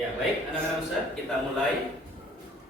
Ya, baik, anak-anak Ustaz, kita mulai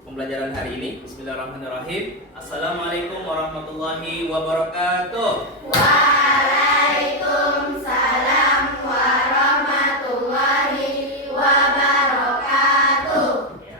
pembelajaran hari ini. Bismillahirrahmanirrahim. Assalamualaikum warahmatullahi wabarakatuh. Waalaikumsalam warahmatullahi wabarakatuh. Ya.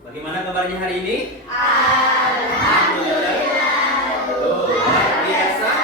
Bagaimana kabarnya hari ini? Alhamdulillah. Luar biasa.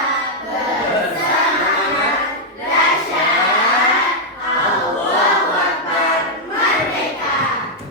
Bersemangat. Dahsyat. Allahu Akbar. Merdeka.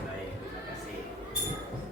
Baik, terima kasih.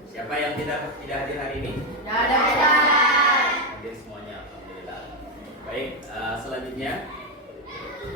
Siapa yang tidak hadir hari ini? Dadah. Hadir semuanya, alhamdulillah. Baik, selanjutnya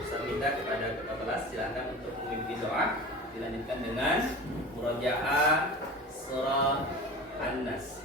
Ustaz minta kepada ketua kelas silakan untuk memimpin doa. Dilanjutkan dengan murojaah surah An-Nas.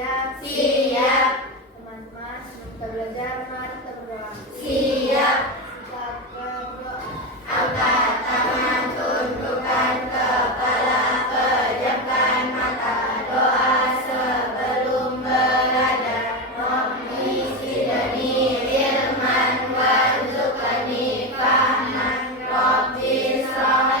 Siap. Teman-teman, kita belajar, mari kita berdoa. Siap. Kita berdoa. Angkat tangan, tundukkan kepala, pejamkan mata. Doa sebelum belajar. Rabbi zidni ilman warzuqni fahman. Rabbi ishrah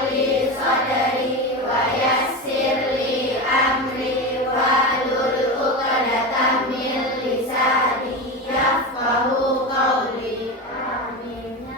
li sadri wa yassir li amri wahlul 'uqdatam min lisani yafqahu qawli. Amin.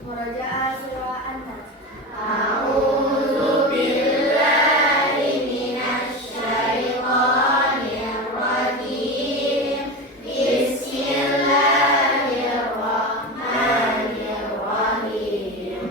Murojaah surah An-Nas. A'udzu billahi minasy syaithanir rajim. Bismillahirrahmanirrahim.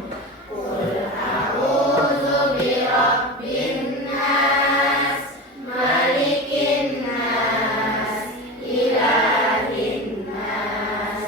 Qul a'udzu birabbin nas, malikin nas, ilahin nas,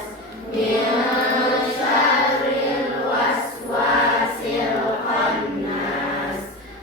min syarril waswasil khannas,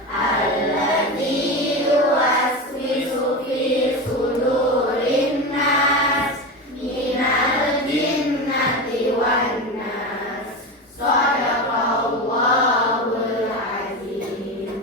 alladzi yuwaswisu fi sudurin nas, minal jinnati wan nas. Shadaqallahul azim.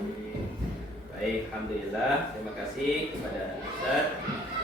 Baik, alhamdulillah. Terima kasih kepada Ustaz.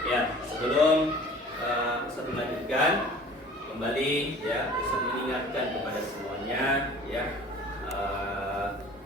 Ya, sebelum Ustaz melanjutkan, kembali ya Ustaz mengingatkan kepada semuanya ya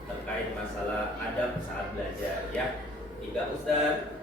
terkait masalah adab saat belajar ya. Jika Ustaz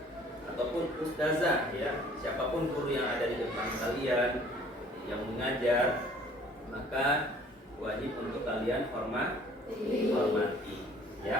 ataupun Ustazah ya, siapapun guru yang ada di depan kalian yang mengajar, maka wajib untuk kalian hormati ya.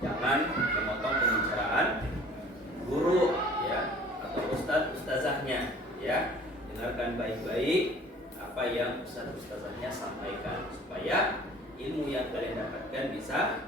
Jangan memotong pembicaraan guru ya atau ustazahnya ya. Dengarkan baik-baik apa yang ustazahnya sampaikan supaya ilmu yang kalian dapatkan bisa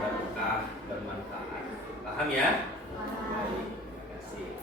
berkah, bermanfaat. Paham ya? Baik, terima kasih.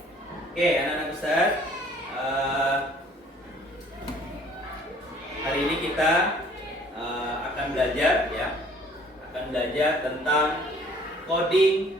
Oke, anak-anak Ustaz, hari ini kita akan belajar ya, tentang coding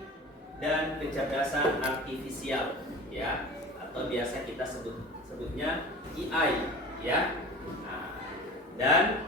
dan kecerdasan artifisial ya, atau biasa kita sebutnya AI ya. Nah, dan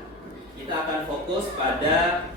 kita akan fokus pada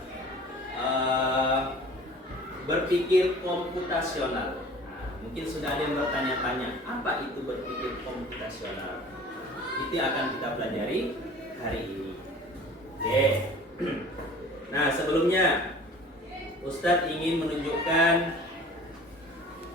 berpikir komputasional. Nah, mungkin sudah ada yang bertanya-tanya, apa itu berpikir komputasional? Itu yang akan kita pelajari hari ini. Oke. Nah, sebelumnya Ustadz ingin menunjukkan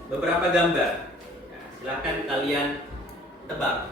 beberapa gambar. Nah, silakan kalian tebak.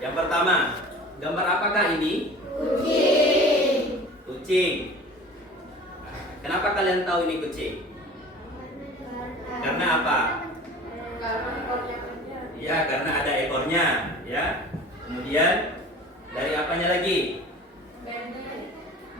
Yang pertama, gambar apakah ini? Kucing. Nah, kenapa kalian tahu ini kucing? Karena apa? Ya, karena ada ekornya, ya. Kemudian dari apanya lagi?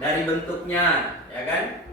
Dari bentuknya, ya kan?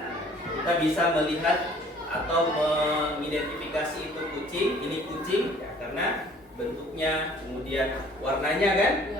Nah, kita bisa melihat atau mengidentifikasi itu kucing, ini kucing ya, karena bentuknya, kemudian warnanya kan?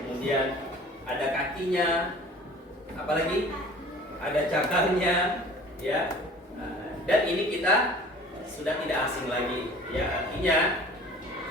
Kemudian ada kakinya, apalagi ada cakarnya, ya. Dan ini kita sudah tidak asing lagi, ya. Artinya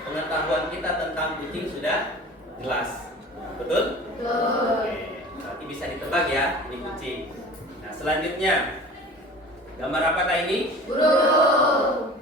pengetahuan kita tentang kucing sudah jelas, betul? Oke, nanti bisa ditebak ya, ini kucing. Nah, selanjutnya gambar apakah ini?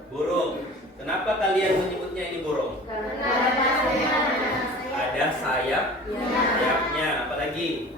Burung. Kenapa kalian menyebutnya ini burung? Karena Ada sayapnya, apalagi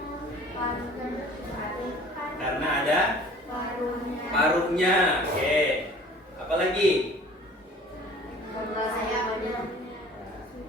burungnya. Oke. Apalagi? Gambar sayapnya.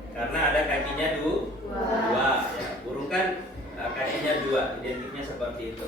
Karena ada kakinya dua. Ya, burung kan kakinya dua, identiknya seperti itu.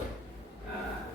Nah,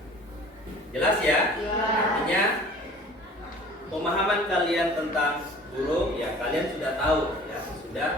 jelas ya? Artinya pemahaman kalian tentang burung ya kalian sudah tahu ya, sudah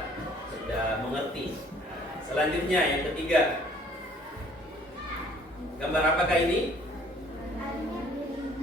mengerti. Selanjutnya yang ketiga, gambar apakah ini?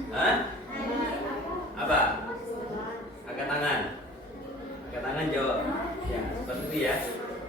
Hah? Apa? Angkat tangan. Angkat tangan jawab. Ya, seperti itu ya.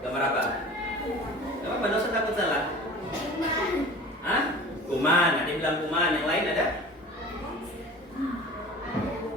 Gambar apa? Gak apa-apa, nggak usah takut salah. Hah? Kuman. Ada yang bilang kuman. Yang lain ada?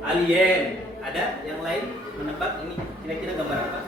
Alien. Ada? Yang lain menebak ini kira-kira gambar apa?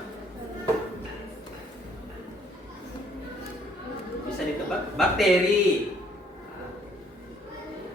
Bisa ditebak? Bakteri.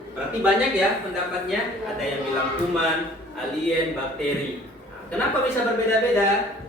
Berarti banyak ya pendapatnya. Ada yang bilang kuman, alien, bakteri. Kenapa bisa berbeda-beda?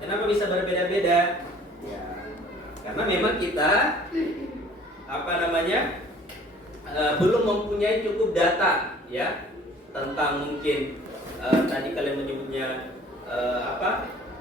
Kenapa bisa berbeda-beda? Ya, karena memang kita belum mempunyai cukup data ya tentang mungkin tadi kalian menyebutnya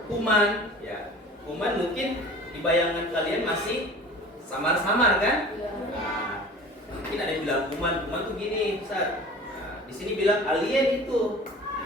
kuman ya. Kuman mungkin di bayangan kalian masih samar-samar kan? Nah, mungkin ada yang bilang kuman tuh gini, Ustaz. Nah, di sini bilang alien itu.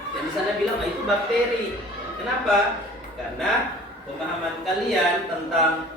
Dan di sana bilang itu bakteri. Kenapa? Karena pemahaman kalian tentang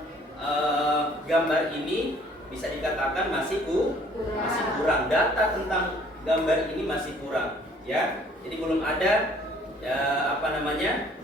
gambar ini bisa dikatakan masih kurang. Data tentang gambar ini masih kurang, ya. Jadi belum ada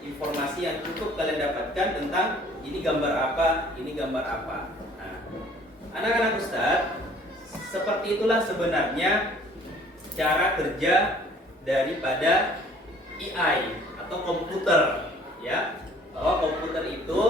informasi yang cukup kalian dapatkan tentang ini gambar apa, ini gambar apa. Nah, anak-anak Ustadz, seperti itulah sebenarnya cara kerja daripada AI atau komputer, ya. Bahwa komputer itu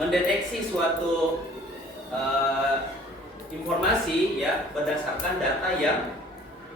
mendeteksi suatu informasi ya berdasarkan data yang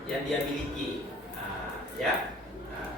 dia miliki. Nah, ya. Nah,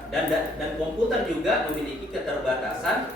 dan komputer juga memiliki keterbatasan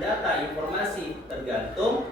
data informasi tergantung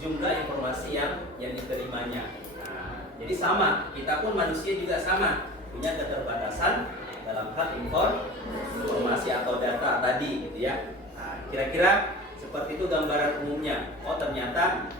jumlah informasi yang diterimanya. Nah, jadi sama, kita pun manusia juga sama punya keterbatasan dalam hal informasi atau data tadi, gitu ya. Nah, kira-kira seperti itu gambaran umumnya. Oh, ternyata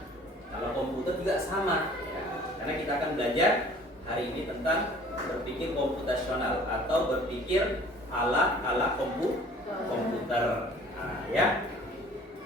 kalau komputer juga sama, ya. Karena kita akan belajar hari ini tentang berpikir komputasional atau berpikir ala komputer. Nah, ya.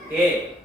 Oke.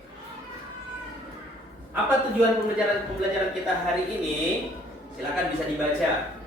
Apa tujuan pembelajaran kita hari ini? Silakan bisa dibaca.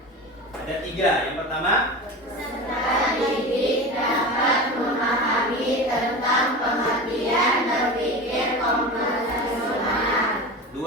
Ada 3. Yang pertama, Peserta didik dapat memahami tentang pengertian berpikir komputasional. 2,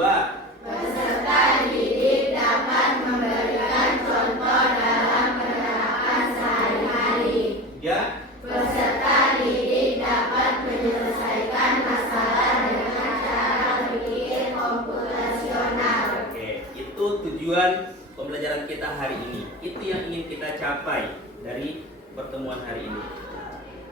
Peserta didik dapat memberikan contoh dalam penerapan sehari-hari. 3, Peserta didik dapat menyelesaikan masalah dengan cara berpikir komputasional. Oke, itu tujuan pembelajaran kita hari ini. Itu yang ingin kita capai dari pertemuan hari ini.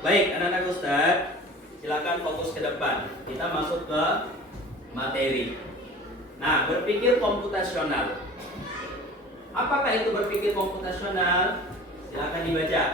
Baik, anak-anak Ustadz, silakan fokus ke depan. Kita masuk ke materi. Nah, berpikir komputasional. Apakah itu berpikir komputasional? Silakan dibaca.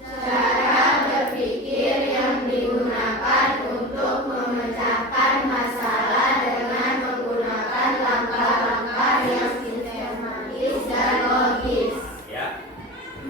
Cara berpikir yang digunakan untuk memecahkan masalah dengan menggunakan langkah-langkah yang sistematis dan logis. Ya,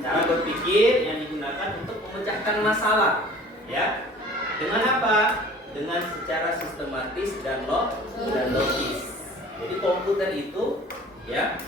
cara berpikir yang digunakan untuk memecahkan masalah. Ya, dengan apa? Dengan secara sistematis dan logis. Jadi komputer itu ya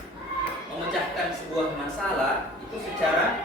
memecahkan sebuah masalah itu secara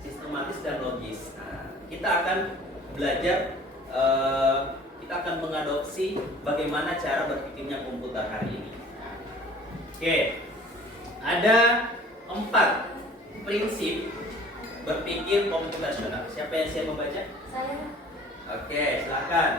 sistematis dan logis. Nah, kita akan belajar, kita akan mengadopsi bagaimana cara berpikirnya komputer hari ini. Oke, ada 4 prinsip berpikir komputasional. Siapa yang siap membaca? Saya Oke, silakan.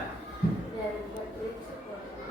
dari prinsip.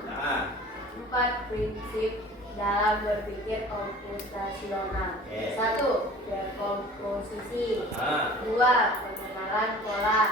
Nah, 4 prinsip dalam berpikir komputasional. Oke. 1. Dekomposisi. 2, Pengenalan pola.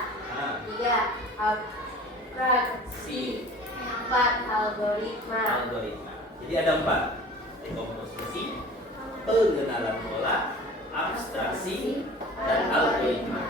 3. Abstraksi. algoritma. Algoritma. Jadi ada 4. Dekomposisi, pengenalan pola, abstraksi, dan algoritma.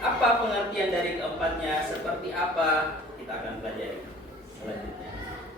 Apa pengertian dari keempatnya? Seperti apa? Kita akan pelajari selanjutnya.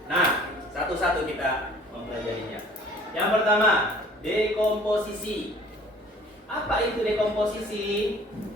Nah, satu-satu kita mempelajarinya. Yang pertama, dekomposisi. Apa itu dekomposisi?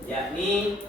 Yakni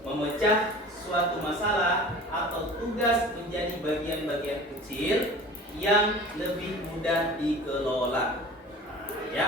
memecah suatu masalah atau tugas menjadi bagian-bagian kecil yang lebih mudah dikelola. Nah, ya,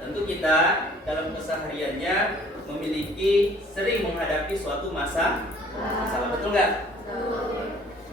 tentu kita dalam kesehariannya memiliki sering menghadapi suatu masalah, betul nggak?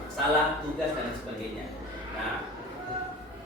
Masalah, tugas dan sebagainya. Nah,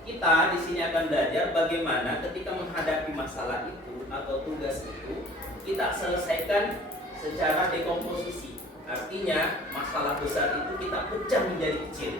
kita di sini akan belajar bagaimana ketika menghadapi masalah itu atau tugas itu kita selesaikan secara dekomposisi. Artinya masalah besar itu kita pecah menjadi kecil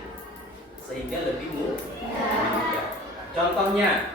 sehingga lebih mudah. Contohnya,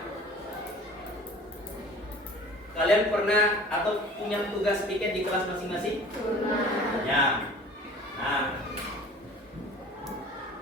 kalian pernah atau punya tugas piket di kelas masing-masing? Ya. Nah,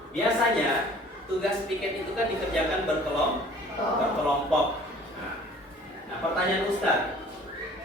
biasanya tugas piket itu kan dikerjakan berkelompok. Nah, pertanyaan Ustaz,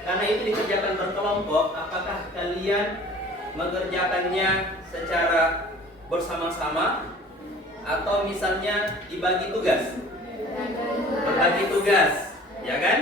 karena itu dikerjakan berkelompok, apakah kalian mengerjakannya secara bersama-sama atau misalnya dibagi tugas? Berbagi tugas, ya kan?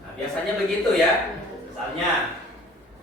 Nah, biasanya begitu ya. Misalnya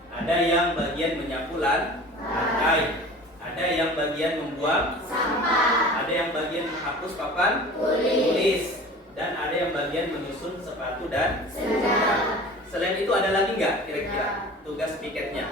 ada yang bagian menyapu lantai, ada yang bagian membuang sampah, ada yang bagian menghapus papan tulis, dan ada yang bagian menyusun sepatu dan sendal. Selain itu ada lagi nggak kira-kira tugas piketnya?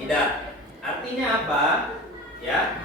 Tidak. Artinya apa? Ya,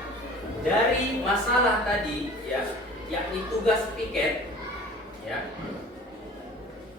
dari masalah tadi, ya, yakni tugas piket, ya,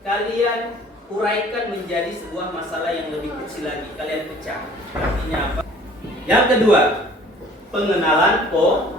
kalian uraikan menjadi sebuah masalah yang lebih kecil lagi. Kalian pecah. Artinya apa? Yang kedua, pengenalan pola.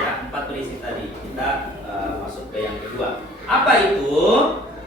Ya, 4 prinsip tadi. Kita masuk ke yang kedua. Apa itu?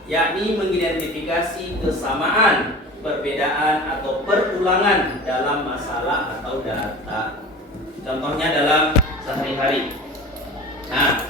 Yakni mengidentifikasi kesamaan, perbedaan atau perulangan dalam masalah atau data. Contohnya dalam sehari-hari. Nah,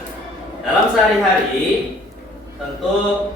dalam sehari-hari tentu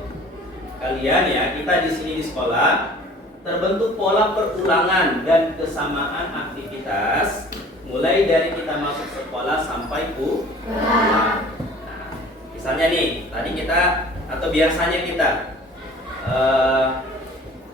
kalian ya, kita di sini di sekolah terbentuk pola perulangan dan kesamaan aktivitas mulai dari kita masuk sekolah sampai pulang. Nah, misalnya nih, tadi kita atau biasanya kita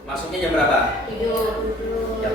masuknya jam berapa? 7. Jam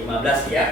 7.15 ya.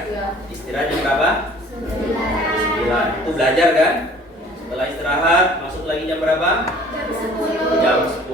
Istirahat jam berapa? 9. Itu belajar kan? Setelah istirahat masuk lagi jam berapa? Jam 10.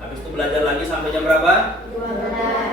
Habis itu belajar lagi sampai jam berapa?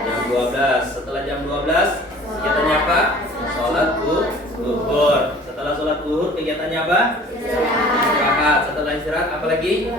Jam 12. Setelah jam 12 kegiatannya apa? Sholat zuhur. Setelah sholat zuhur kegiatannya apa? Istirahat. Setelah istirahat apa lagi?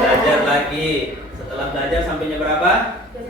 Belajar lagi. Setelah belajar sampai jam berapa?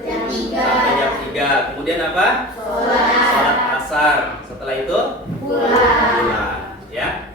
Jam 3. Sampai jam 3. Kemudian apa? Sholat asar. Setelah itu pulang. Ya.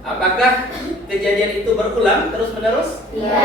Apakah kejadian itu berulang terus-menerus? Iya.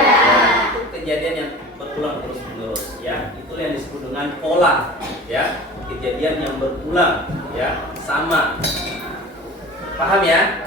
Itu kejadian yang berulang terus-menerus, ya. Itu yang disebut dengan pola, ya. Kejadian yang berulang, ya, sama. Paham ya?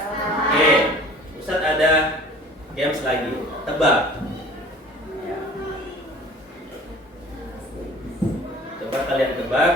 Oke. Ustaz ada games lagi. Tebak. Ya. Coba kalian tebak.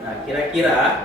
Nah, kira-kira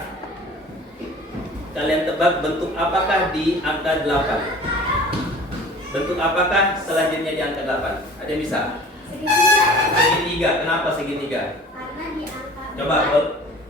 kalian tebak bentuk apakah di angka 8? Bentuk apakah selanjutnya di angka 8? Ada yang bisa? Segitiga. Kenapa segitiga? Karena di angka Coba, 4, Bol.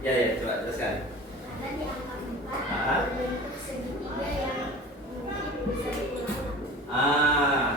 Ya, coba teruskan. karena di angka 4 Ah. bentuk segitiga yang mungkin bisa diulang.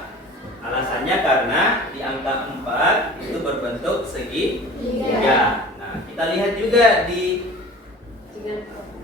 Alasannya karena di angka 4 itu berbentuk segitiga. Nah, kita lihat juga di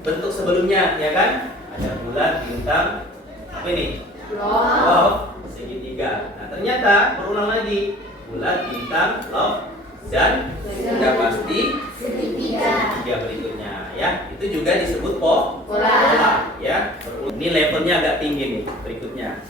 bentuk sebelumnya, ya kan? Ada bulat, bintang, apa ini? Love, segitiga. Nah, ternyata berulang lagi. Bulat, bintang, love, dan sudah pasti Segitiga. berikutnya, ya. Itu juga disebut pola, ya. Ini levelnya agak tinggi nih. Berikutnya.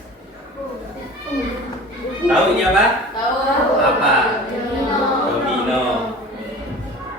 Tahu ini apa? Tahu. Apa? Domino. Domino.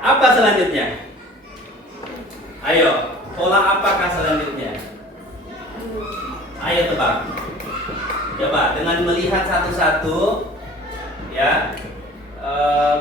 Apa selanjutnya? Ayo, pola apakah selanjutnya? Ayo tebak. Coba dengan melihat satu-satu ya,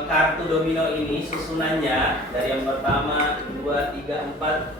kartu domino ini susunannya dari yang pertama, 2, 3, 4.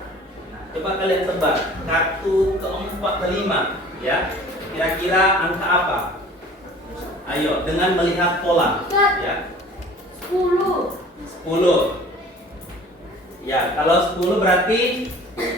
Nah, coba kalian tebak kartu keempat, kelima ya. Kira-kira angka apa? Ayo, dengan melihat pola ya. 10. 10. Ya, kalau 10 berarti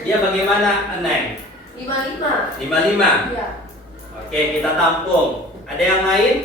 dia bagaimana, Neng? 55. 55. Iya. Oke, kita tampung. Ada yang lain?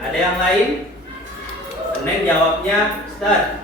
Ada yang lain? Neng jawabnya, Ustaz,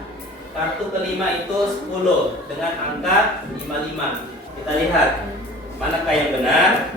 kartu kelima itu 10 dengan angka 55. Kita lihat manakah yang benar?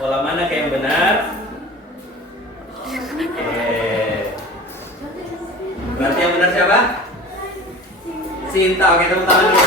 Pola manakah yang benar? Berarti yang benar siapa? Sinta. Oke, tepuk tangan dulu.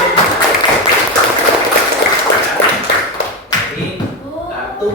Jadi kartu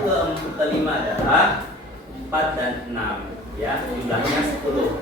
kelima adalah 4 dan 6 ya, jumlahnya 10.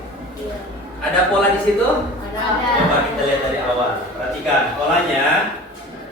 Ada pola di situ? Ada. Coba kita lihat dari awal. Perhatikan polanya.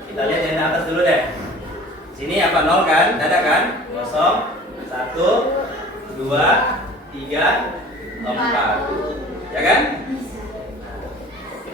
Kita lihat yang atas dulu deh. Sini apa 0 kan? Ada kan? 0, 1, 2, 3, 4. Ya kan?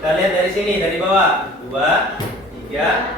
Kita lihat dari sini, dari bawah. 2, 3,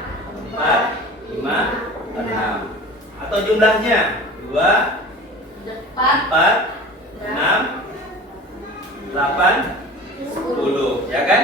4, 5, 6. Atau jumlahnya 2, 4, 6, 8, 10, ya kan?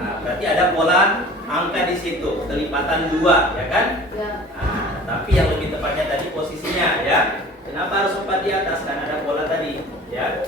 Nah, berarti ada pola angka di situ, kelipatan 2, ya kan? Ya. Nah, tapi yang lebih tepatnya tadi posisinya, ya. Kenapa harus 4 di atas? Karena ada pola tadi, ya.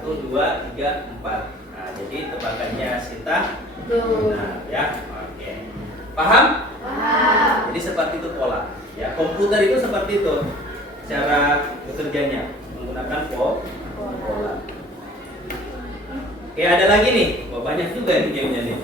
1, 2, 3, 4. Nah, jadi tebakannya Sita. Nah, ya. Oke. Paham? Paham. Jadi seperti itu pola. Ya, komputer itu seperti itu cara bekerjanya, menggunakan pola. Oke, ada lagi nih. Wah, banyak juga nih gamenya nih.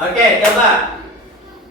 Oke, coba.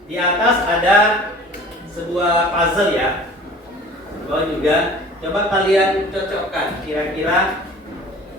Di atas ada sebuah puzzle ya. Di bawah juga. Coba kalian cocokkan. Kira-kira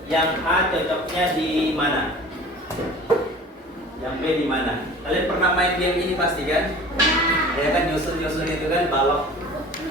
yang A cocoknya di mana? Yang B di mana? Kalian pernah main game ini pasti kan? Ya kan, nyusun-nyusun itu kan balok.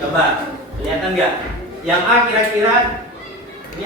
Coba, kelihatan nggak? Yang A kira-kira ini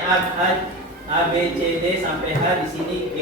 A B C D sampai H, di sini G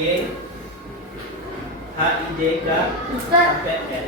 H I D K Ustaz, sampai N.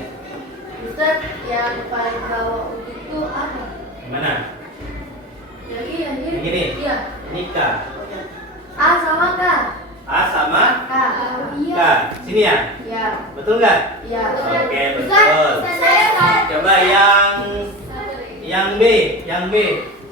Ustaz, yang paling bawah itu apa? Mana? Yang ini, yang ini? Yang ini? Iya. Ini K. A sama K. A sama K. K. Sini ya? Iya. Betul nggak? Iya. Oke, Ustaz, betul. saya Ustaz. Coba yang B, yang B.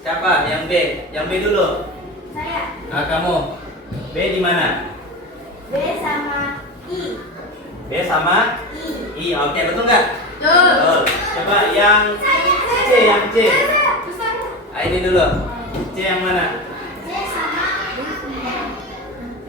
Siapa? Yang B. Yang B dulu. Saya. Ah, kamu. B di mana? B sama I. B sama I. Oke, betul nggak? Betul. Betul. Coba yang C, yang C. Ah, ini dulu. C yang mana? C sama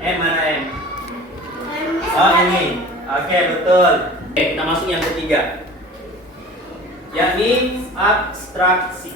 M mana M? M. Oh, ini. Oke, betul. Oke, kita masuk yang ketiga. Yakni abstraksi.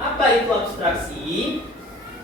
Apa itu abstraksi?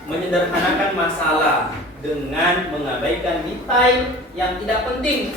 Menyederhanakan masalah dengan mengabaikan detail yang tidak penting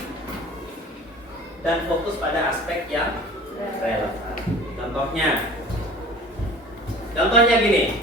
dan fokus pada aspek yang relevan. Contohnya gini.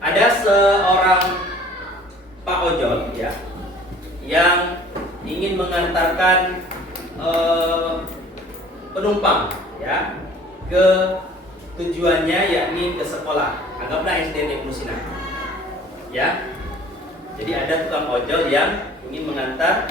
Ada seorang Pak Ojol ya, yang ingin mengantarkan penumpang ya ke tujuannya, yakni ke sekolah. Anggaplah SD Negeri Sina. Ya. Jadi ada tukang ojol yang ingin mengantar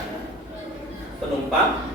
penumpang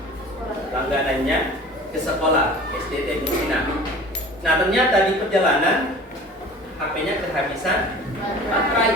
langganannya ke sekolah SD Negeri Sina. Nah, ternyata di perjalanan HP-nya kehabisan baterai.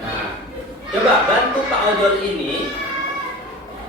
Nah, coba bantu Pak Ojol ini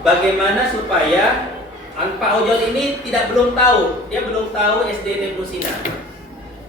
bagaimana supaya Pak Ojol ini belum tahu SD Negeri Sina.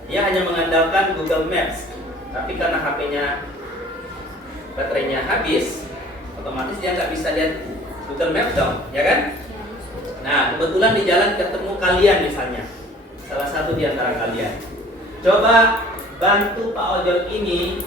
Dia hanya mengandalkan Google Maps. Tapi karena HP-nya baterainya habis, otomatis dia nggak bisa lihat Google Maps dong, ya kan? Nah, kebetulan di jalan ketemu kalian misalnya, salah satu di antara kalian. Coba bantu Pak Ojol ini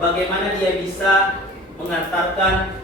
bagaimana dia bisa mengantarkan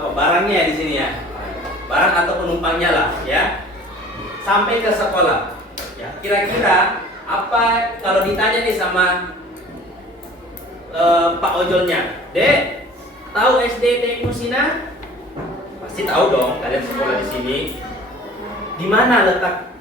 barangnya di sini ya. barang atau penumpangnya lah ya, sampai ke sekolah. Ya, kira-kira apa kalau ditanya nih sama Pak ojolnya, Dek, tahu SD Tengku Sina? Pasti tahu dong, kalian sekolah di sini. Di mana letak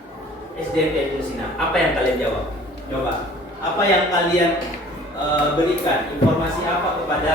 SD Tengku Sina? Apa yang kalian jawab? Coba, apa yang kalian berikan? Informasi apa kepada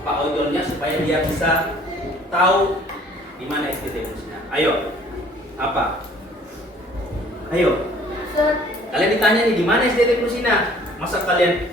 Pak ojolnya supaya dia bisa tahu di mana SD Tengku Sina? Ayo, apa? Ayo. Kalian ditanya nih di mana SD Tengku Sina? Masa kalian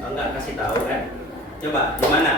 enggak kasih tahu kan? Coba, di mana?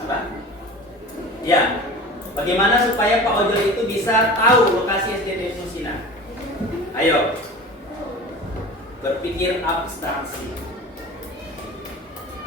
Apa? Ya. Bagaimana supaya Pak ojol itu bisa tahu lokasi SD Tengku Sina? Ayo. Berpikir abstraksi.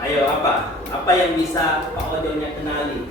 Ayo, apa? Apa yang bisa Pak ojolnya kenali?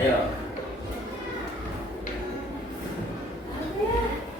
Ayo.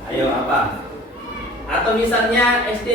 Ayo, apa? Atau misalnya SD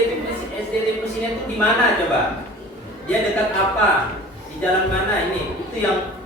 Tengku Sina itu di mana coba? Dia dekat apa? Di jalan mana ini? Itu yang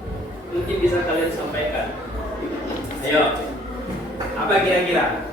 mungkin bisa kalian sampaikan. Ayo. Apa kira-kira?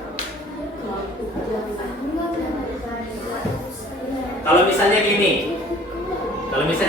Kalau misalnya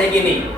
gini.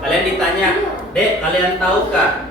Kalian ditanya, Dek, kalian tahukah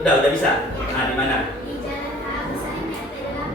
udah bisa. Nah, di mana? Di Jalan Agus Salim RT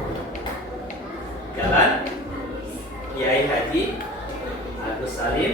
8. Jalan Kiai Haji Agus Salim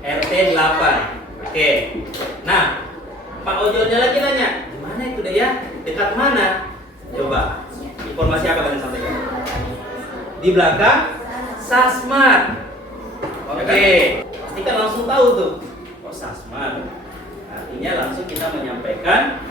RT 8. Oke. Nah, Pak ojolnya lagi nanya, di mana itu deh ya? Dekat mana? Coba. Informasi apa kalian sampaikan? Di belakang Sasmat. Oke. Pasti kan langsung tahu tuh. Oh, Sasmat. Artinya langsung kita menyampaikan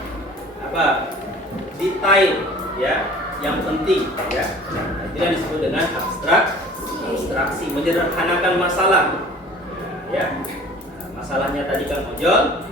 apa? Detail ya, yang penting ya. Itu yang disebut dengan abstraksi, menyederhanakan masalah. Ya. Nah, masalahnya tadi Kang Ojol,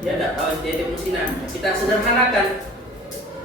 dia tidak tahu SD Tengku Sina. Kita sederhanakan.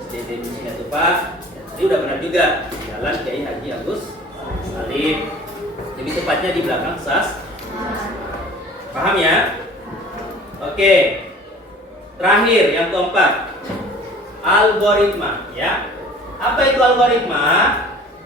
SD Tengku Sina itu Pak, tadi udah benar juga. Jalan Kiai Haji Agus Salim. Lebih tepatnya di belakang SAS. Paham ya? Oke. Terakhir yang keempat. Algoritma ya. Apa itu algoritma?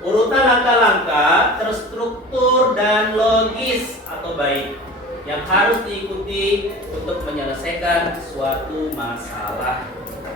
Urutan langkah-langkah terstruktur dan logis atau baik yang harus diikuti untuk menyelesaikan suatu masalah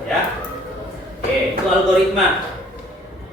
ya. Oke, itu algoritma.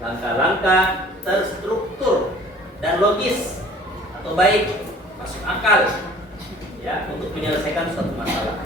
Langkah-langkah terstruktur dan logis atau baik, masuk akal ya untuk menyelesaikan suatu masalah.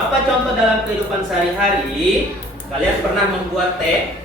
Apa contoh dalam kehidupan sehari-hari? Kalian pernah membuat teh?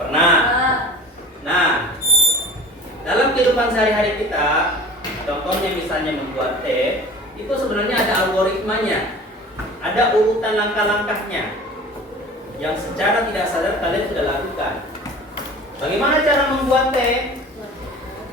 Pernah. Nah, dalam kehidupan sehari-hari kita, contohnya misalnya membuat teh, itu sebenarnya ada algoritmanya, ada urutan langkah-langkahnya, yang secara tidak sadar kalian sudah lakukan. Bagaimana cara membuat teh?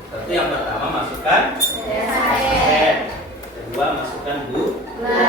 Tentu yang pertama masukkan air, kedua masukkan gula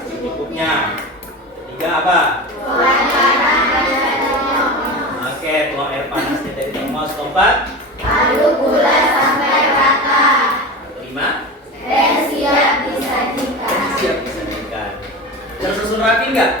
secukupnya. Ketiga apa? Oke, tuang air panas dari nomor keempat. Aduk gula sampai rata. Kelima. Dan siap disajikan. Siap disajikan. Tersusun rapi nggak?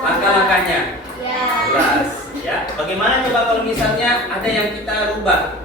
Langkah-langkahnya? Ya. Jelas. Ya. Bagaimana coba kalau misalnya ada yang kita rubah,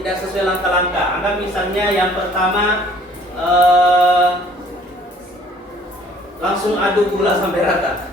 tidak sesuai langkah-langkah? Anggap misalnya yang pertama langsung aduk gula sampai rata.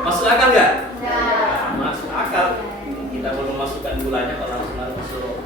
Masuk akal nggak? Nah, masuk akal. Kita belum masukkan gulanya, kalau langsung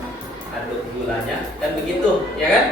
aduk gulanya dan begitu, ya kan?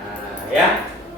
Nah, ya.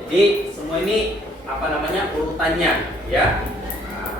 Jadi semua ini apa namanya urutannya, ya. Nah,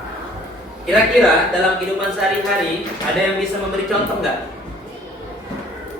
kira-kira dalam kehidupan sehari-hari ada yang bisa memberi contoh nggak?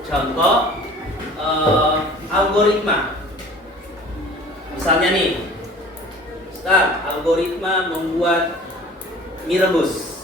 Contoh algoritma. Misalnya nih, Ustaz, algoritma membuat mie rebus.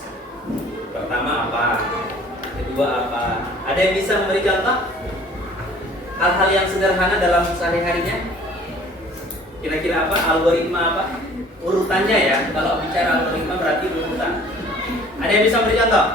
Pertama apa? Kedua apa? Ada yang bisa memberi contoh? Hal-hal yang sederhana dalam sehari-harinya? Kira-kira apa? Algoritma apa? Urutannya ya. Kalau bicara algoritma berarti urutan. Ada yang bisa memberi contoh?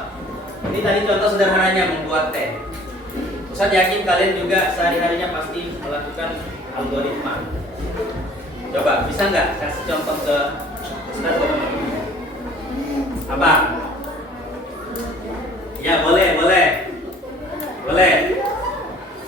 Ini tadi contoh sederhananya membuat teh. Ustaz yakin kalian juga sehari-harinya pasti melakukan algoritma. Coba, bisa nggak kasih contoh ke Ustaz? Apa? Ya, boleh.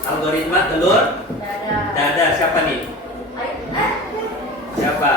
Algoritma telur dadar. Siapa nih? Siapa?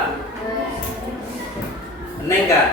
Neng nggak?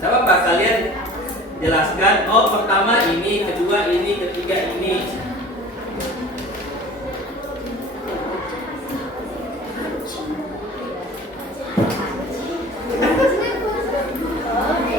Tidak apa-apa, kalian jelaskan. Oh, pertama ini, kedua ini, ketiga ini.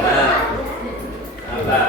Nah, apa?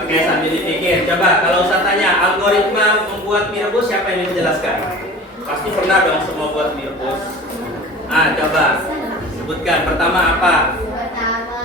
Oke, sambil dipikir. Coba, kalau Ustaz tanya, algoritma membuat mie rebus, siapa yang menjelaskan? Pasti pernah dong semua buat mie rebus. Coba sebutkan. Pertama apa? Pertama,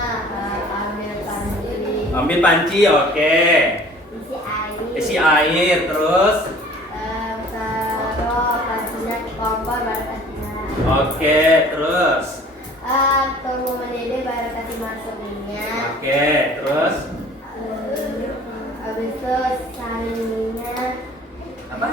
ambil panci. Ambil panci, oke. Isi Isi air. air, terus. Taruh pancinya ke kompor baru kasih nyala. Oke, terus. Tunggu mendidih baru kasih masuk minyak. Oke, terus. Habis itu saring minyak. Apa?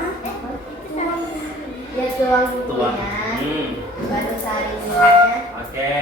Ya tuang Tuang. minyak. Baru saring minyak. Oke.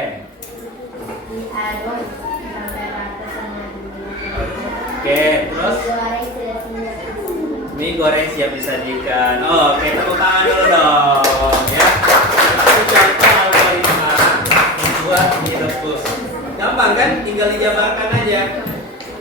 Diaduk sampai rata sama minyak. Oke, terus. Goreng sudah siap. Mie goreng siap disajikan. Oke, tepuk tangan dulu dong, ya. Itu contoh algoritma membuat mie rebus. Gampang kan? Tinggal dijabarkan aja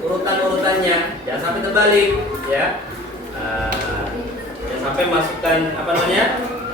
urutan-urutannya. Jangan sampai terbalik, ya. Jangan sampai masukkan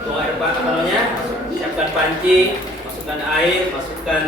tuang air siapkan panci, masukkan air, masukkan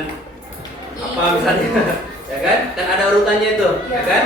apa misalnya, ya kan? Dan ada urutannya itu, ya kan?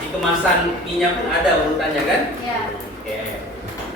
Di kemasan minyak pun ada urutannya kan? Ya. Oke.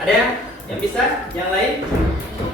Ada yang bisa? Yang lain?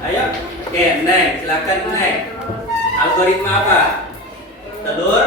Ayo. Oke, Neng, silakan Neng. Algoritma apa? Telur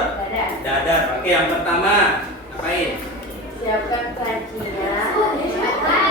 dadar. Oke, yang pertama apain? Siapkan pancinya,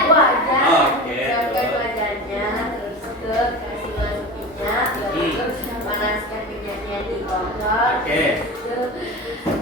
wajan, Oke. siapkan wajannya, terus kasih masuk minyak, terus panaskan minyaknya di kompor. Oke. Terus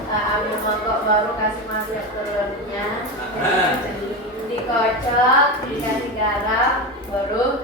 ambil mangkok baru kasih masuk telurnya, dikocok, dikasih garam, baru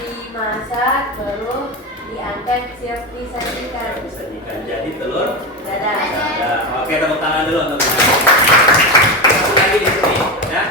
dimasak, baru diangkat siap disajikan. Disajikan. Jadi telur Dadah. dadar. Oke, tepuk tangan dulu untuk satu lagi di sini, ya.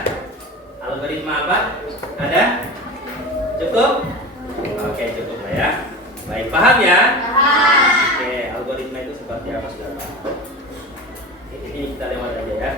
Algoritma apa? Ada? Cukup? Oke, cukup lah ya. Baik, paham ya? Oke, algoritma itu seperti apa sudah paham? Oke, ini kita lewat aja ya.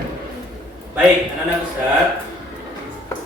Baik, anak-anak Ustaz.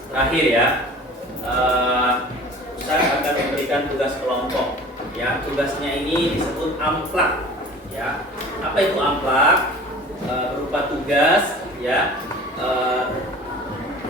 Terakhir ya, Ustaz akan memberikan tugas kelompok. Ya, tugasnya ini disebut amplak. Ya, apa itu amplak? Berupa tugas, ya,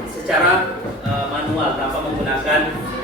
secara manual tanpa menggunakan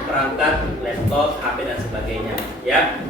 perangkat laptop, HP dan sebagainya. Ya,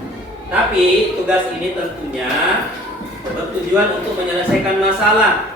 tapi tugas ini tentunya bertujuan untuk menyelesaikan masalah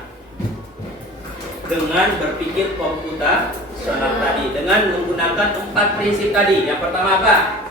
dengan berpikir komputasional tadi, dengan menggunakan 4 prinsip tadi. Yang pertama apa?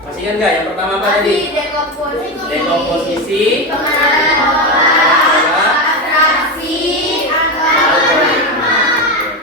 Masih ingat nggak? Yang pertama apa tadi? Dekomposisi,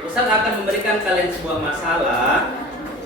Ustaz akan memberikan kalian sebuah masalah,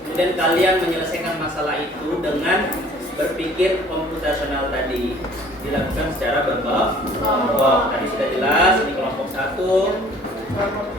kemudian kalian menyelesaikan masalah itu dengan berpikir komputasional tadi. Dilakukan secara berkelompok. Tadi sudah jelas, ini kelompok 1,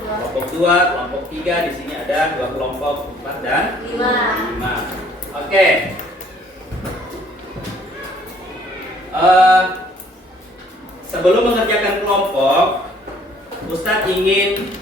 kelompok 2, kelompok 3. Di sini ada 2 kelompok, 4 dan 5. Oke. Sebelum mengerjakan kelompok, Ustadz ingin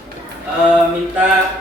minta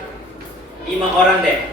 5 orang deh.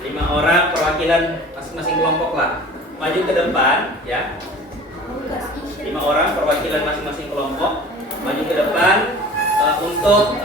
5 orang perwakilan masing-masing kelompok lah. Maju ke depan ya. 5 orang perwakilan masing-masing kelompok maju ke depan untuk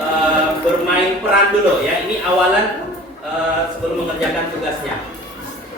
bermain peran dulu ya. Ini awalan sebelum mengerjakan tugasnya.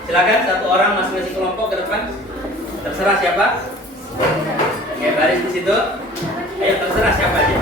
Silakan 1 orang masing-masing kelompok ke depan. Terserah siapa? Oke, baris di situ. Ayo terserah siapa aja.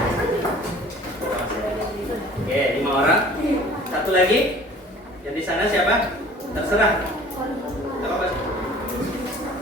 Oke, 5 orang. 1 lagi. Yang di sana siapa? Terserah. Apa?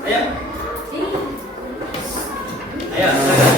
Ayo. Ayo, silakan.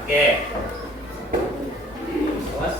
Oke. Awas.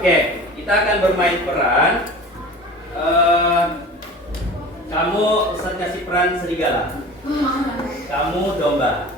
Oke, kita akan bermain peran. Kamu Ustaz kasih peran serigala. Kamu domba.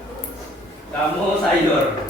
Kamu sayur.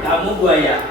Kamu buaya.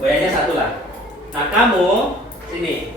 Buayanya satu lah. Nah, kamu sini.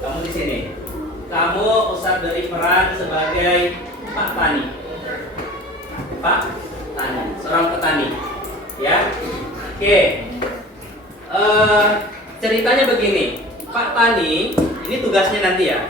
Kamu di sini. Kamu Ustaz beri peran sebagai Pak Tani. Pak Tani, seorang petani. Ya. Oke. Ceritanya begini. Pak Tani, ini tugasnya nanti ya.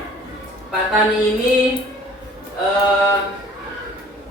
Pak Tani ini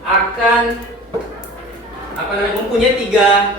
akan mempunyai tiga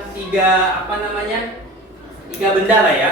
benda lah ya.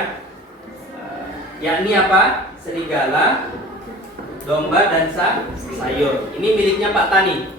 Yakni apa? Serigala, domba dan sayur. Ini miliknya Pak Tani.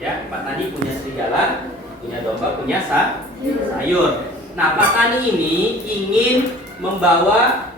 Ya, Pak Tani punya serigala, punya domba, punya sayur. Nah, Pak Tani ini ingin membawa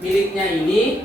miliknya ini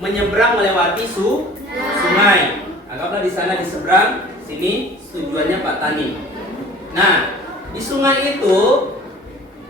menyeberang melewati sungai. Anggaplah di sana di seberang, sini tujuannya Pak Tani. Nah, di sungai itu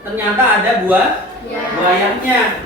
ternyata ada buayanya.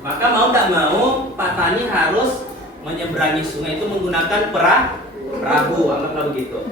Maka mau tak mau Pak Tani harus menyeberangi sungai itu menggunakan perahu, anggaplah begitu.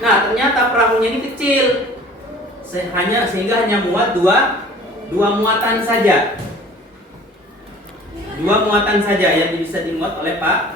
Nah, ternyata perahunya ini kecil, sehingga hanya muat dua muatan saja. Dua muatan saja yang bisa dimuat oleh Pak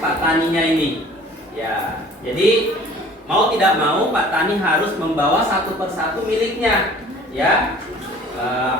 Taninya ini. Ya, jadi mau tidak mau Pak Tani harus membawa satu persatu miliknya. Ya,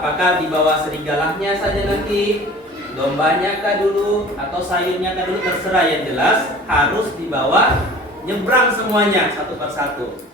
apakah dibawa serigalanya saja nanti, dombanya kah dulu, atau sayurnya kah dulu, terserah. Yang jelas harus dibawa nyebrang semuanya satu persatu.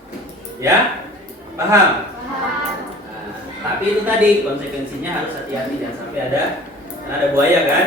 Ya, paham? Tapi itu tadi konsekuensinya harus hati-hati, jangan sampai ada buaya kan.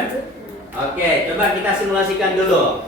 Oke, coba kita simulasikan dulu.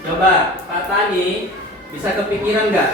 Coba Pak Tani bisa kepikiran nggak?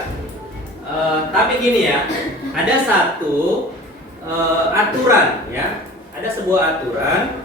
Tapi gini ya, ada satu aturan ya, ada sebuah aturan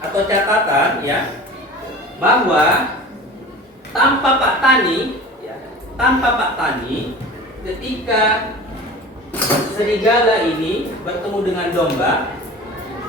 atau catatan ya, bahwa tanpa Pak Tani, ketika serigala ini bertemu dengan domba,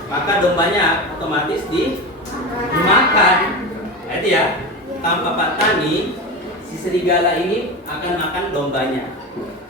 maka dombanya otomatis dimakan. Itu ya, tanpa Pak Tani, si serigala ini akan makan dombanya.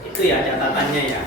Itu ya catatannya ya.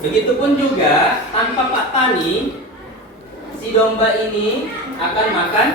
Begitupun juga tanpa Pak Tani, si domba ini akan makan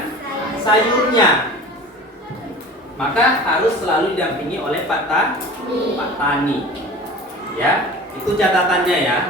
sayurnya. Maka harus selalu didampingi oleh Pak Tani. Ya, itu catatannya ya.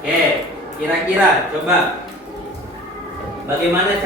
Oke, kira-kira coba bagaimana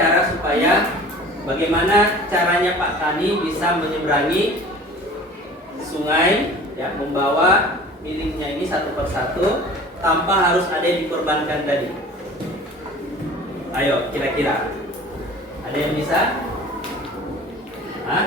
caranya Pak Tani bisa menyeberangi sungai ya, membawa miliknya ini satu persatu tanpa harus ada yang dikorbankan tadi. Ayo, kira-kira ada yang bisa? Hah?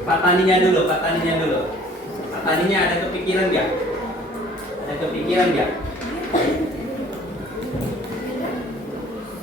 Pak Taninya dulu. Pak Taninya ada kepikiran nggak?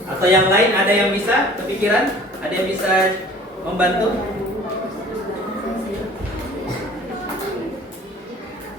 Atau yang lain ada yang bisa kepikiran? Ada yang bisa membantu?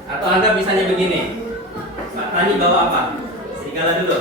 Atau anggap misalnya begini, Pak Tani bawa apa? Serigala dulu.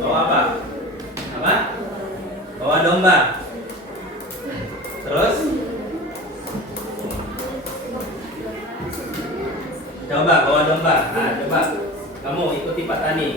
Bawa apa? Bawa domba. Terus? Coba bawa domba. Nah, coba kamu ikuti Pak Tani.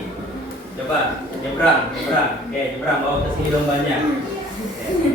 Coba nyebrang. Oke, nyebrang, bawa ke sini dombanya. Oke.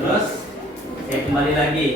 Terus kembali lagi.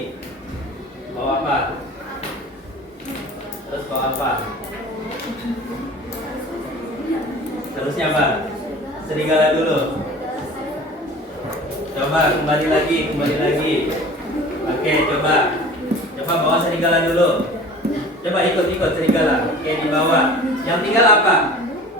Bawa apa? Terus bawa apa? Terusnya apa? Serigala dulu. Coba kembali lagi. Oke, coba bawa serigala dulu. Coba ikut serigala. Oke, dibawa. Yang tinggal apa?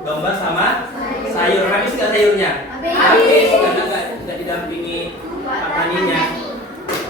Domba sama sayur. Habis nggak sayurnya? Habis karena nggak didampingi Pak Taninya.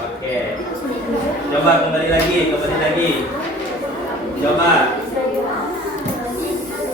Oke. Coba kembali lagi. Coba.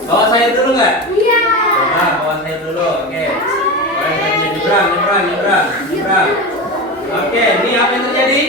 Bawa sayur dulu nggak? Iya. Coba bawa sayur dulu. Oke. Nyebrang. Oke, ini apa yang terjadi?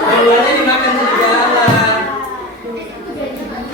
Dombanya dimakan serigala.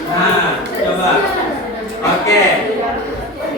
Nah, coba. Oke.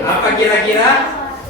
Apa kira-kira?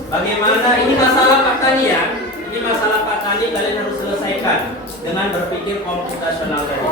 Bagaimana? Ini masalah Pak Tani ya. Ini masalah Pak Tani, kalian harus selesaikan dengan berpikir komputasional tadi.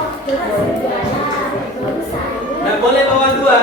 Nggak boleh bawa dua,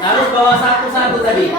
harus bawa satu-satu tadi.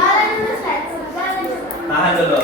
Tahan dulu.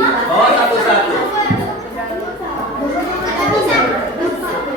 Bawa satu-satu.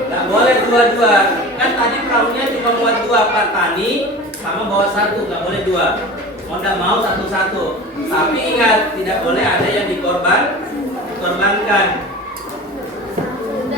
Nggak boleh dua-dua. Kan tadi perahunya cuma buat dua, Pak Tani sama bawa satu, nggak boleh dua. Mau nggak mau satu-satu. Tapi ingat, tidak boleh ada yang dikorbankan.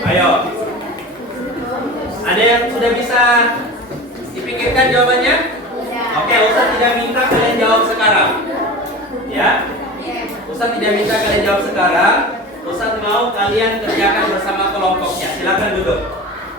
Ayo. Ada yang sudah bisa dipikirkan jawabannya? Oke, Ustaz tidak minta kalian jawab sekarang. Ya. Ustaz tidak minta kalian jawab sekarang. Ustaz mau kalian kerjakan bersama kelompoknya. Silakan duduk.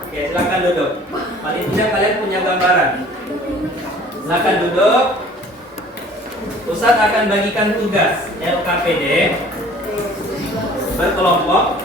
Oke, silakan duduk. Paling tidak kalian punya gambaran. Silakan duduk. Ustaz akan bagikan tugas LKPD berkelompok.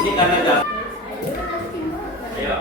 Ini karena jam. Ayo.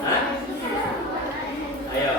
Hah? Ayo.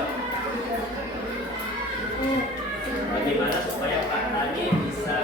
Bagaimana supaya Pak Tani bisa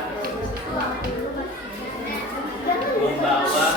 membawa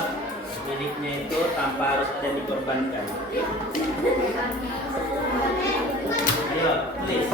miliknya itu tanpa harus ada yang dikorbankan? Ayo, tulis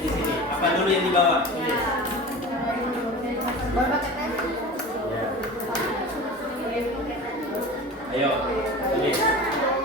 di sini. Apa dulu yang dibawa? Tulis. Ya. Ayo, tulis.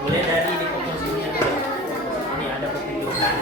Mulai dari di komposisinya dulu. Ini ada petunjukan.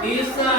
Bisa.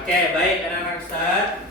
Oke, baik anak-anak Ustaz.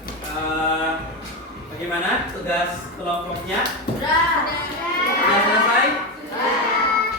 Bagaimana tugas kelompoknya? Sudah selesai?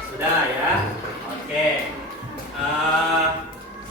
Sudah ya. Oke.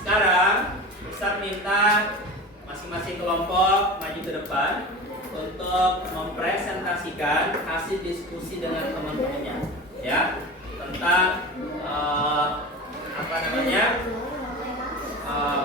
Sekarang Ustaz minta masing-masing kelompok maju ke depan untuk mempresentasikan hasil diskusi dengan teman-temannya, ya, tentang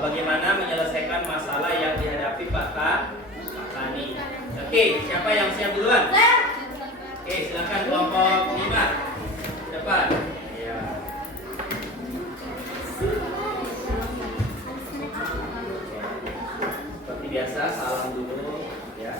bagaimana menyelesaikan masalah yang dihadapi Pak Tani. Oke, siapa yang siap duluan? Oke, silakan kelompok 5 depan. Ya. Seperti biasa, salam dulu, ya.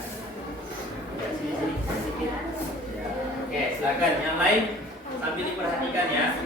Ya, sini sedikit. Ya. Oke, silakan. Yang lain sambil diperhatikan ya.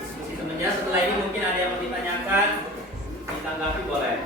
Diskusi temennya. Setelah ini mungkin ada yang mau ditanyakan, ditanggapi boleh.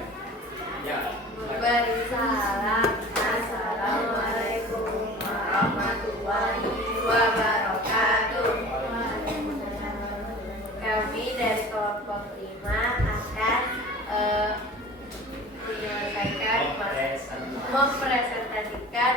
Ya. Beri salam. Assalamualaikum warahmatullahi wabarakatuh. Kami dari kelompok 5 akan mempresentasikan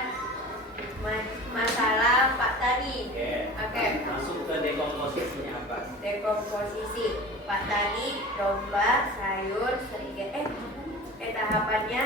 masalah Pak Tani. Oke. Masuk ke dekomposisinya apa? Dekomposisi Pak Tani, domba, sayur, serigala. Tahapannya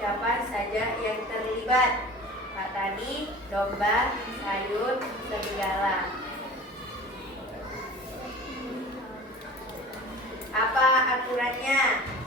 siapa saja yang terlibat? Pak Tani, domba, sayur, serigala. Apa aturannya?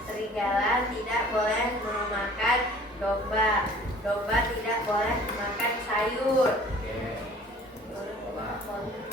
Serigala tidak boleh memakan domba. Domba tidak boleh makan sayur.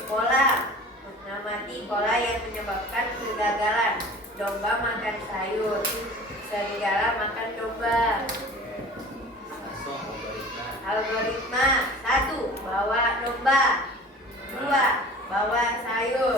Pola mengamati pola yang menyebabkan kegagalan. Domba makan sayur. Serigala makan domba. Langsung algoritma. Algoritma 1. Bawa domba. 2. Bawa sayur.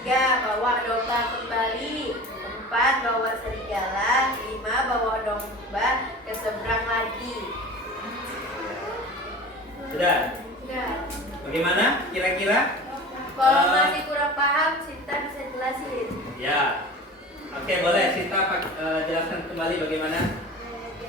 3. Bawa domba kembali. 4. Bawa serigala. 5. Bawa domba ke seberang lagi. Sudah? Sudah. Bagaimana kira-kira? Kalau masih kurang paham, Sinta bisa jelasin. Ya. Oke, boleh Sinta jelaskan kembali bagaimana?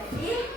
Jadi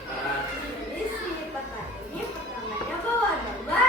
si petani ini pertamanya bawa domba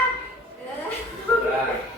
ke seberang.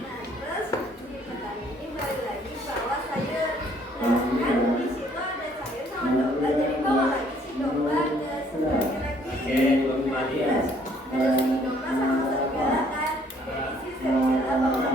Nah, terus si petani ini balik lagi bawa sayur. Nah, kan di situ ada sayur sama domba, jadi bawa lagi si domba ke seberangnya lagi. Oke, dua kembali ya. Terus si domba sama serigala kan, jadi si serigala bawa ke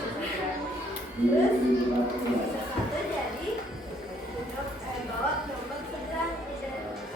seberang. Terus sisa satu jadi bawa domba ke seberang.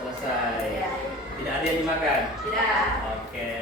Selesai. Tidak ada yang dimakan. Tidak. Oke.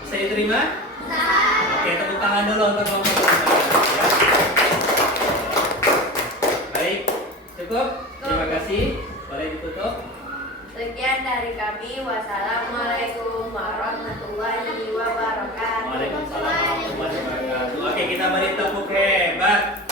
Bisa diterima? Oke, tepuk tangan dulu untuk kelompok ya. Baik, cukup. Terima kasih. Boleh ditutup. Sekian dari kami. Wassalamualaikum warahmatullahi wabarakatuh. Waalaikumsalam warahmatullahi wabarakatuh. Oke, kita beri tepuk hebat.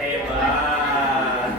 Hebat.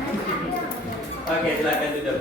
Oke, silakan duduk.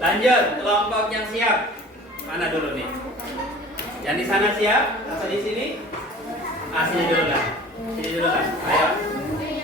Lanjut, kelompok yang siap. Mana dulu nih? Yang di sana siap? Atau di sini? Sini dulu lah. Sini dulu lah. Ayo.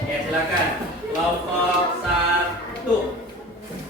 Ya, silakan. Kelompok 1.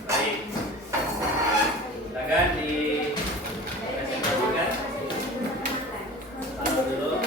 Baik. Silakan dipresentasikan. Taruh dulu.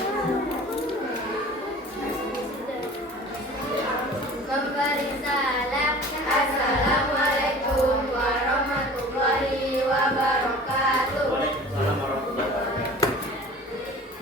Memberi salam. Assalamualaikum warahmatullahi wabarakatuh. Waalaikumsalam warahmatullahi wabarakatuh.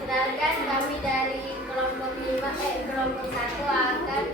Kenalkan kami dari kelompok 1 akan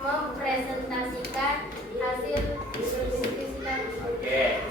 mempresentasikan hasil diskusi kami. Oke.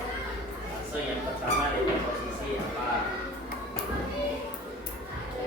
Langsung yang pertama dari posisi apa? Dari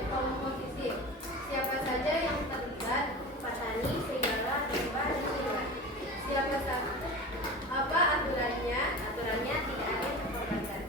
komposisi, siapa saja yang terlibat? Petani, serigala, domba, dan singa. Siapa saja? Apa aturannya? Aturannya tidak ada yang terbatas.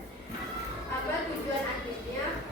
Apa tujuan akhirnya?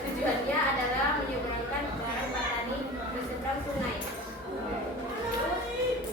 Tujuannya adalah menyeberangkan barang petani ke seberang sungai.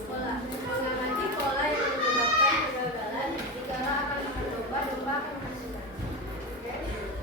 Mengamati pola yang menyebabkan kegagalan. Serigala akan makan domba, domba akan makan singa.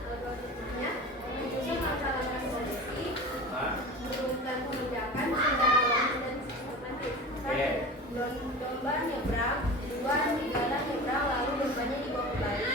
Algoritmanya menyusun langkah-langkah solusi, Hah? merumuskan kebijakan secara logis dan sistematis. Oke. Domba nyebrang, 2 serigala nyebrang lalu dombanya dibawa kembali.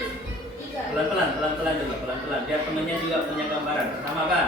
3 Pelan-pelan dulu, pelan-pelan. Biar temennya juga punya gambaran. Pertama apa?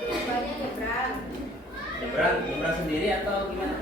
dombanya nyebrang, Nyebrang sendiri atau gimana?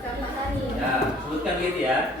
sang petani. Ya, sebutkan gitu ya.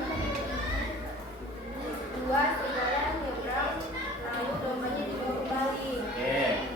2 serigala nyebrang lalu dombanya dibawa kembali. Oke.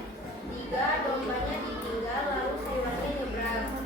3 dombanya ditinggal lalu sayurannya nyebrang.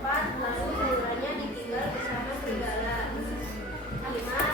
4 lalu sayurannya ditinggal bersama serigala. 5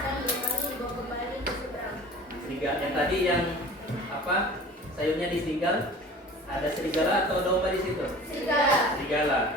dan dombanya dibawa kembali ke seberang. Serigala yang tadi yang apa? Sayurnya ditinggal. Ada serigala atau domba di situ? Serigala. Serigala.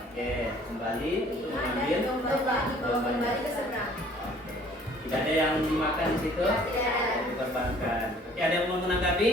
Oke, kembali untuk 5 dan mengambil. domba dibawa kembali ke seberang. Oke. Tidak ada yang dimakan di situ. Tidak ada. Dikorbankan. Oke, ada yang mau menanggapi?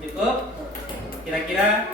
Cukup? Kira-kira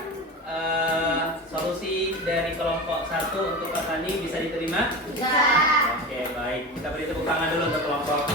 solusi dari kelompok 1 untuk petani bisa diterima? Bisa. Oke, baik. Kita beri tepuk tangan dulu untuk kelompok.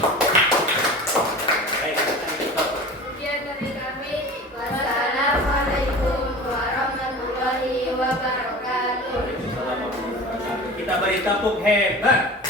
Baik, kita tutup. Sekian dari kami. Wassalamualaikum warahmatullahi wabarakatuh. Waalaikumsalam warahmatullahi wabarakatuh. Kita beri tepuk hebat.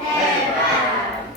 Hebat.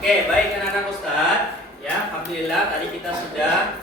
Oke, baik anak-anak Ustadz. Ya, alhamdulillah tadi kita sudah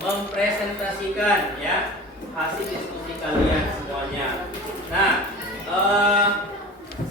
mempresentasikan ya hasil diskusi kalian semuanya. Nah,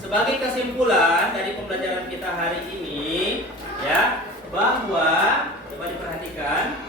sebagai kesimpulan dari pembelajaran kita hari ini ya, bahwa coba diperhatikan,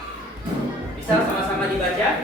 bisa sama-sama dibaca.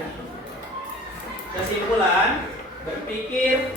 Kesimpulan, berpikir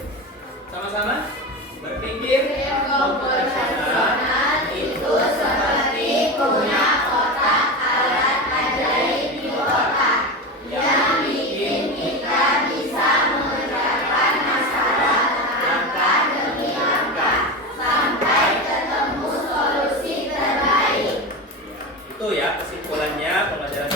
sama-sama, berpikir Kompozisional itu seperti punya kotak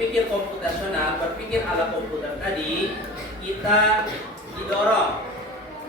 berpikir komputasional, berpikir ala komputer tadi, kita didorong,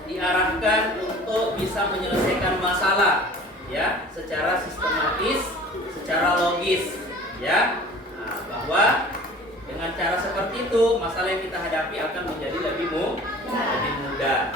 diarahkan untuk bisa menyelesaikan masalah ya secara sistematis, secara logis ya. Nah, bahwa dengan cara seperti itu masalah yang kita hadapi akan menjadi lebih mudah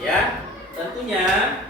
ya. Tentunya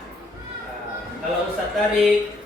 kalau Ustaz tarik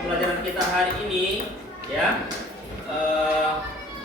pembelajaran kita hari ini ya,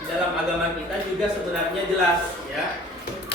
di dalam agama kita juga sebenarnya jelas ya,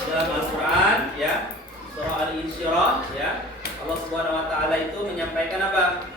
dalam Al-Quran ya, surah Al-Insyirah ya, Allah Subhanahu Wa Taala itu menyampaikan apa?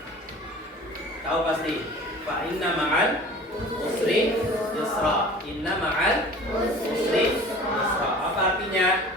Tahu pasti. Fa inna ma'al usri yusra. Inna ma'al usri yusra. Apa artinya?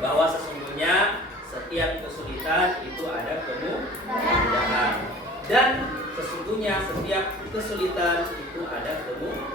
Bahwa sesungguhnya setiap kesulitan itu ada kemudahan, dan sesungguhnya setiap kesulitan itu ada kemudahan.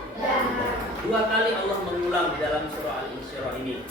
2 kali Allah mengulang di dalam surah Al-Insyirah ini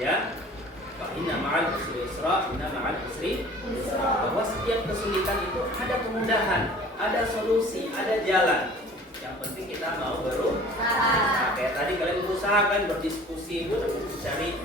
ya. Fa inna ma'al usri yusra, inna ma'al usri yusra. Bahwa setiap kesulitan itu ada kemudahan, ada solusi, ada jalan. Yang penting kita mau berusaha. Kayak tadi kalian berusaha kan, berdiskusi untuk mencari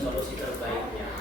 solusi terbaiknya.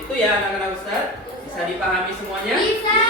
Itu ya anak-anak Ustaz, bisa dipahami semuanya? Bisa.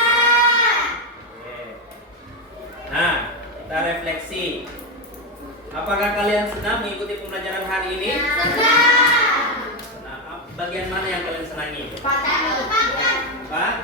Oke. Nah, kita refleksi. Apakah kalian senang mengikuti pembelajaran hari ini? Senang. Nah, bagian mana yang kalian senangi? Petani. Pak?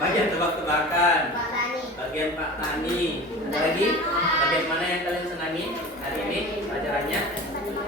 Bagian tebak-tebakan. Petani. Bagian Pak Tani. Ada lagi? Bagian mana yang kalian senangi hari ini pelajarannya?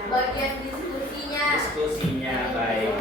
Bagian diskusinya. Diskusinya, baik.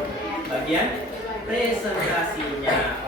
Bagian presentasinya.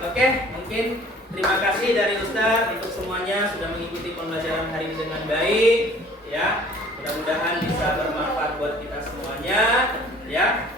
Oke, mungkin terima kasih dari Ustaz untuk semuanya sudah mengikuti pembelajaran hari ini dengan baik ya. Mudah-mudahan bisa bermanfaat buat kita semuanya ya.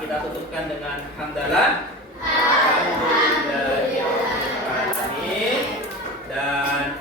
Kita tutupkan dengan hamdalah. Alhamdulillahirobbilalamin. Dan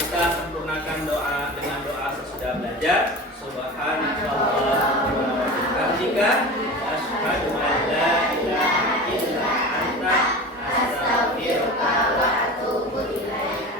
kita sempurnakan doa dengan doa sesudah belajar. Subhanallah wa bihamdika asyhadu an la ilaha illa anta astaghfiruka wa atubu ilaik.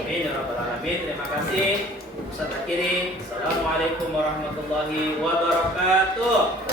Amin ya rabbal alamin. Terima kasih. Ustaz akhiri. Assalamualaikum warahmatullahi wabarakatuh.